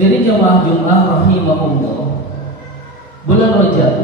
Hadirin jamaah Jumat rahimahullah, bulan Rajab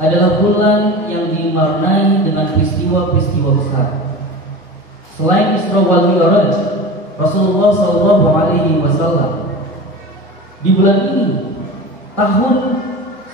adalah bulan yang diwarnai dengan peristiwa-peristiwa besar. Selain Isra wal Mi'raj Rasulullah SAW, di bulan ini tahun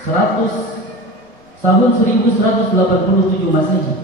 1187 Masehi,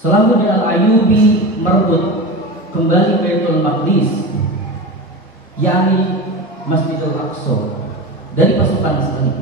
Salahuddin Al-Ayyubi merebut kembali Baitul Maqdis, yakni Masjidil Aqsa, dari pasukan Israel.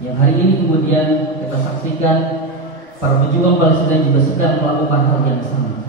Yang hari ini kemudian kita saksikan para pejuang Palestina juga sedang melakukan hal yang sama.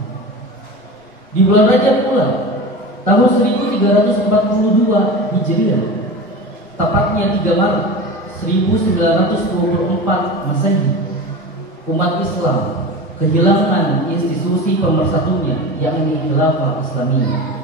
Di bulan Rajab pula tahun 1342 Hijriah, tepatnya 3 Maret 1924 Masehi, umat Islam kehilangan institusi pemersatunya, yakni Khilafah Islamiyah.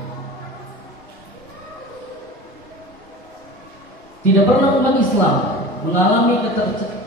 Tidak pernah umat Islam mengalami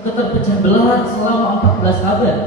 keterpecah belahan selama 14 abad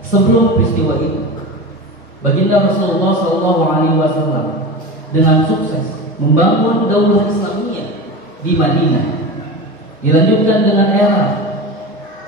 sebelum peristiwa itu. Baginda Rasulullah SAW dengan sukses membangun daulah Islamiyah di Madinah, dilanjutkan dengan era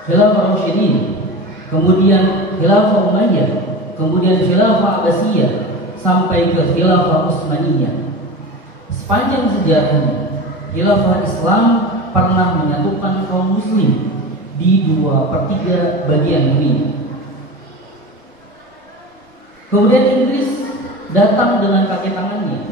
Khilafah Rasyidin, kemudian Khilafah Umayyah, kemudian Khilafah Abbasiyah, sampai ke Khilafah Utsmaniyah. Sepanjang sejarahnya, Khilafah Islam pernah menyatukan kaum muslim di 2/3 bagian dunia. Kemudian Inggris datang dengan kaki tangannya.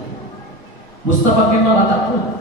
Mustafa Kemal Atatürk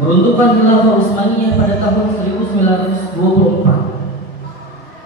meruntuhkan Khilafah Utsmaniyah pada tahun 1924.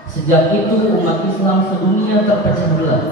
Sejak itu umat Islam sedunia terpecah belah.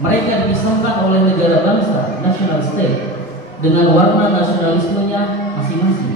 Mereka dipisahkan oleh negara bangsa, national state, dengan warna nasionalismenya masing-masing.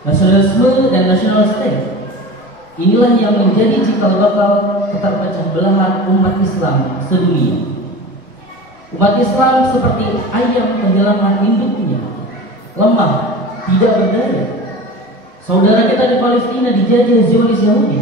Nasionalisme dan national state inilah yang menjadi cikal bakal keterpecah belahan umat Islam sedunia. Umat Islam seperti ayam kehilangan induknya, lemah, tidak berdaya. Saudara kita di Palestina dijajah Zionis Yahudi.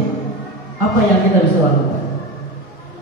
Apa yang kita bisa lakukan?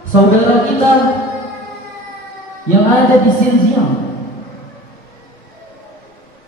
Saudara kita yang ada di Xinjiang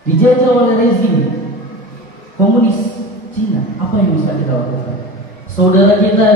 dijajah oleh rezim komunis Cina. Apa yang bisa kita lakukan? Saudara kita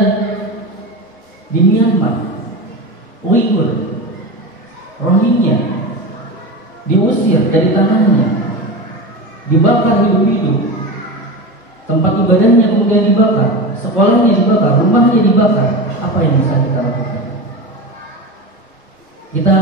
di Myanmar, Uighur, Rohingya diusir dari tanahnya, dibakar hidup-hidup, tempat ibadahnya kemudian dibakar, sekolahnya dibakar, rumahnya dibakar. Apa yang bisa kita lakukan? Kita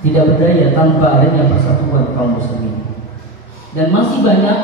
tidak berdaya tanpa adanya persatuan kaum muslimin. Dan masih banyak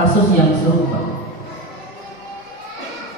kasus yang serupa.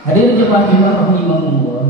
Hadirin jemaah Jumat rahimahullah,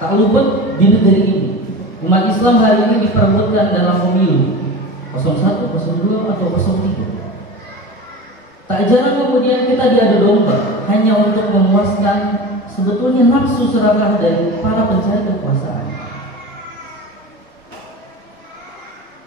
tak luput di negeri ini umat Islam hari ini diperebutkan dalam pemilu 01, 02 atau 03. Tak jarang kemudian kita diadu domba hanya untuk memuaskan sebetulnya nafsu serakah dari para pencari kekuasaan.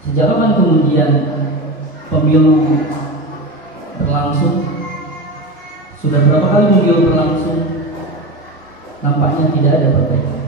Sejak kapan kemudian pemilu berlangsung? Sudah berapa kali pemilu berlangsung? Nampaknya tidak ada perbedaan.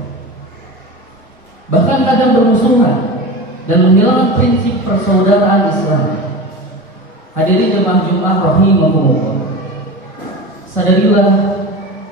Bahkan kadang bermusuhan dan menghilangkan prinsip persaudaraan Islam. Hadirin jemaah Jumat rahimahullah, sadarilah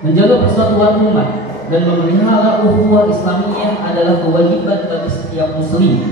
menjaga persatuan umat dan memelihara ukhuwah Islamiyah adalah kewajiban bagi setiap muslim.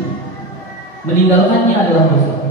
Meninggalkannya adalah dosa.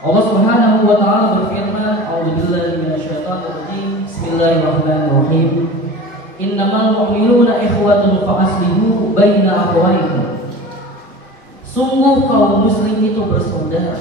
Allah Subhanahu wa taala berfirman, "A'udzubillahi minasyaitonir rajim. Bismillahirrahmanirrahim. Innamal mu'minuna ikhwatun fa aslihu baina akhawaykum." Sungguh kaum muslim itu bersaudara.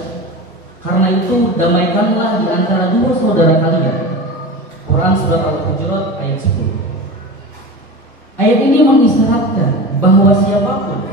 Karena itu damaikanlah di antara dua saudara kalian. Quran surat Al-Hujurat ayat 10. Ayat ini mengisyaratkan bahwa siapapun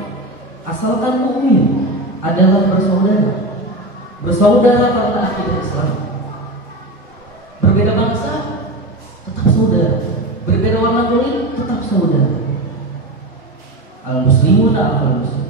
asalkan mukmin adalah bersaudara. Bersaudara karena akidah Islam. Berbeda bangsa tetap saudara. Berbeda warna kulit tetap saudara. Al-muslimuna al-muslim.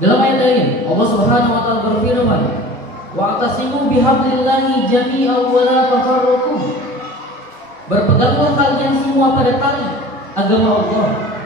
Dalam ayat lain Allah Subhanahu wa taala berfirman, "Wa'tasimu bihablillahi jami'an wa la tafarraqu." Berpeganglah kalian semua pada tali agama Allah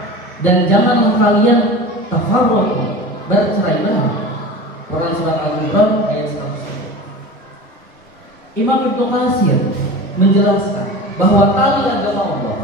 dan janganlah kalian tafarraqu, bercerai-berai. Quran surat Al-Imran ayat 100. Imam Ibnu Katsir menjelaskan bahwa tali agama Allah,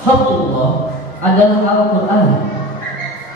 hablullah, adalah Al-Quran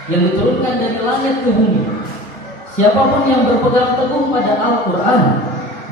yang diturunkan dari langit ke bumi. Siapapun yang berpegang teguh pada Al-Quran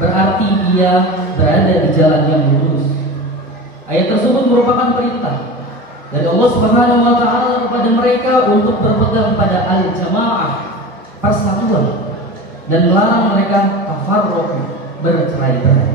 berarti dia berada di jalan yang lurus. Ayat tersebut merupakan perintah dari Allah Subhanahu wa taala kepada mereka untuk berpegang pada al-jamaah, persatuan, dan melarang mereka tafarruq, bercerai-berai.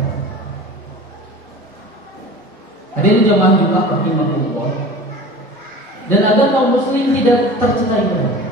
Hadirin jemaah Jumat rahimahullah, dan agar kaum muslim tidak tercerai-berai.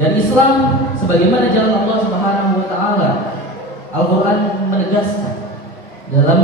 Dan Islam sebagaimana jalan Allah Subhanahu wa taala, Al-Qur'an menegaskan dalam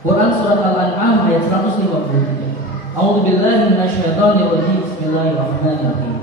Quran surat Al-An'am ayat 153. A'udzu billahi minasyaitonir rajim. Bismillahirrahmanirrahim.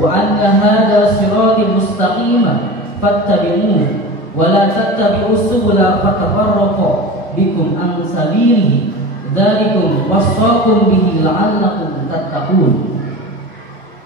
Wa anna hadza siratal mustaqima fattabi'uhu wa la tattabi'us subula fatafarraqa bikum an sabilihi. Dzalikum wasaqakum bihi la'allakum tattaqun.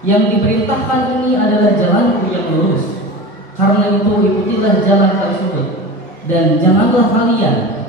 Yang diperintahkan ini adalah jalanku yang lurus. Karena itu ikutilah jalan tersebut dan janganlah kalian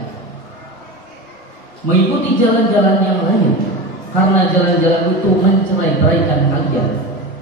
mengikuti jalan-jalan yang lain, karena jalan-jalan itu mencerai-beraikan kalian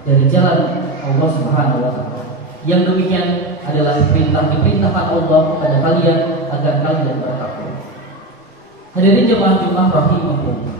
dari jalan Allah Subhanahu wa taala. Yang demikian adalah diperintahkan Allah kepada kalian agar kalian bertakwa. Hadirin jemaah Jumat rahimahullah.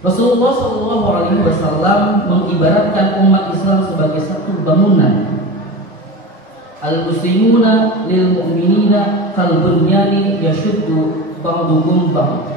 Rasulullah Shallallahu Alaihi Wasallam mengibaratkan umat Islam sebagai satu bangunan. Al-muslimuna lil mu'minina kal bunyani yashuddu ba'duhum ba'd.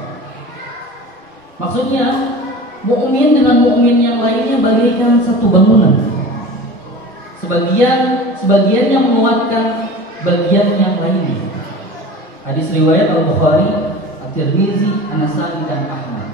Maksudnya, mukmin dengan mukmin yang lainnya bagaikan satu bangunan. Sebagiannya menguatkan bagian yang lainnya. Hadis riwayat Al-Bukhari, At-Tirmizi, An-Nasa'i dan Ahmad.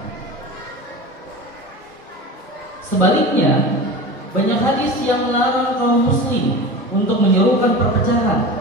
Sebaliknya, banyak hadis yang melarang kaum muslim untuk menyerukan perpecahan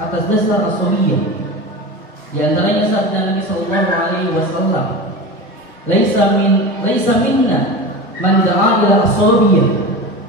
atas dasar asabiyah. Di antaranya sabda Nabi sallallahu alaihi wasallam, "Laisa minna man da'a ila asabiyah,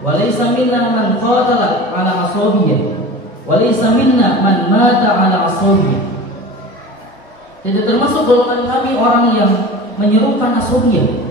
wa laisa minna man qatala ala asabiyah, wa laisa minna man mata ala asabiyah." Tidak termasuk golongan kami orang yang menyerukan asabiyah.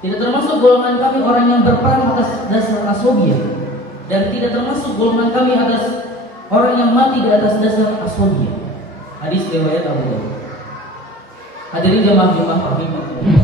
Tidak termasuk golongan kami orang yang berperang atas dasar asabiyah, dan tidak termasuk golongan kami atas orang yang mati di atas dasar asabiyah. Hadis riwayat Abu Dawud. Hadirin jemaah rahimahullah.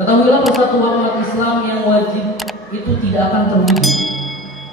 Ketahuilah persatuan umat Islam yang wajib itu tidak akan terwujud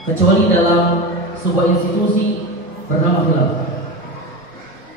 kecuali dalam sebuah institusi bernama khilafah.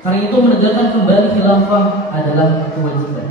Karena itu menegakkan kembali khilafah adalah kewajiban.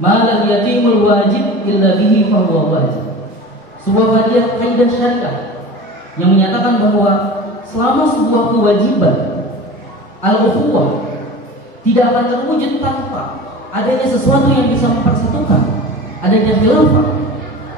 Ma lam yatimul wajib illa bihi fa huwa wajib. Sebuah kaidah syariah yang menyatakan bahwa selama sebuah kewajiban al-ukhuwah tidak akan terwujud tanpa adanya sesuatu yang bisa mempersatukan, adanya khilafah,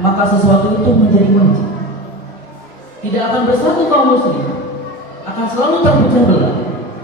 maka sesuatu itu menjadi wajib. Tidak akan bersatu kaum muslim, akan selalu terpecah belah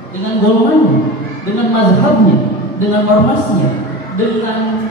dengan golongannya, dengan mazhabnya, dengan ormasnya, dengan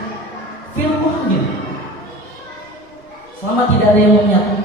firqahnya, selama tidak ada yang menyatu,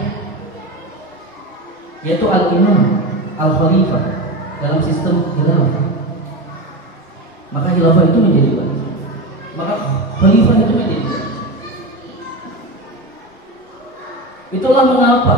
yaitu al-imam, al-khalifah dalam sistem khilafah. Maka khilafah itu menjadi wajib, maka khalifah itu menjadi wajib. Itulah mengapa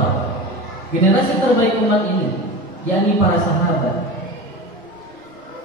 generasi terbaik umat ini, yakni para sahabat,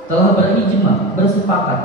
telah berijma, bersepakat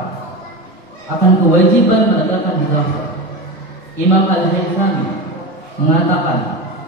akan kewajiban menegakkan khilafah. Imam Al-Haythami mengatakan,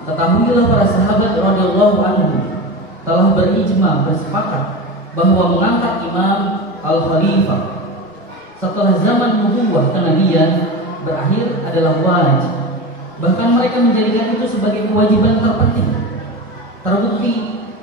ketahuilah para sahabat radhiyallahu anhum telah berijma, bersepakat bahwa mengangkat imam al-khalifah setelah zaman nubuwah kenabian berakhir adalah wajib. Bahkan mereka menjadikan itu sebagai kewajiban terpenting. Terbukti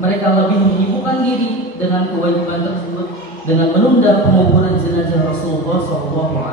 mereka lebih menyibukkan diri dengan kewajiban tersebut dengan menunda penguburan jenazah Rasulullah SAW.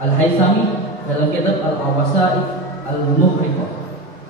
Al-Haythami dalam kitab Al-Awasa'id Al-Mukhriqah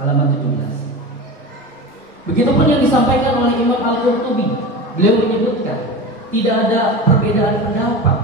halaman 17. Begitupun yang disampaikan oleh Imam Al-Qurtubi. Beliau menyebutkan tidak ada perbedaan pendapat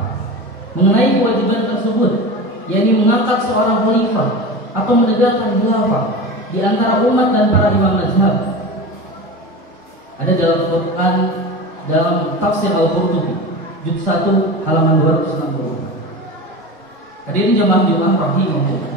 mengenai kewajiban tersebut, yakni mengangkat seorang khalifah atau menegakkan khilafah di antara umat dan para imam mazhab. Ada dalam Quran dalam tafsir Al-Qurtubi juz 1 halaman 264. Hadirin jemaah rahimahullah.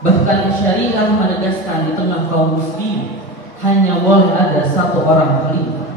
Bahkan syariah menegaskan di tengah kaum muslim hanya boleh ada satu orang khalifah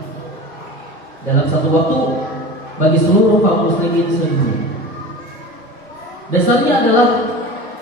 dalam satu waktu bagi seluruh kaum muslimin sedunia. Dasarnya adalah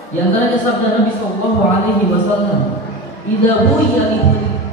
di antaranya sabda Nabi sallallahu alaihi wasallam, "Idza bu'iya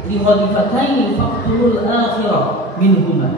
li khalifataini faqtulul akhirah minhuma."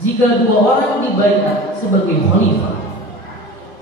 Jika dua orang dibaiat sebagai khalifah,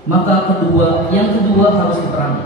maka yang kedua harus diperangi.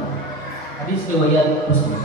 Hadis riwayat Muslim.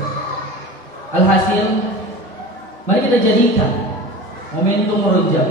Alhasil, mari kita jadikan momentum Rajab,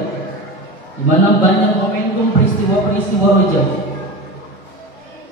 di mana banyak momentum peristiwa-peristiwa Rajab,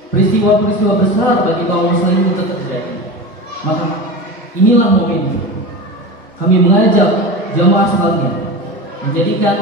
peristiwa-peristiwa besar bagi kaum muslimin itu terjadi. Maka inilah momentum kami mengajak jamaah sekalian menjadikan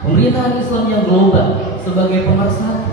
pemerintahan Islam yang global sebagai pemersatu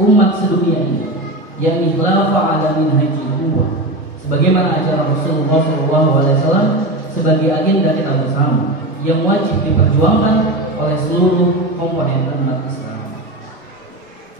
umat sedunia ini, yakni khilafah ala minhajil ummah, sebagaimana ajaran Rasulullah SAW sebagai agenda kita bersama yang wajib diperjuangkan oleh seluruh komponen umat Islam.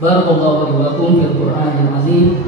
Barakallahu li wa lakum fil Qur'anil azim.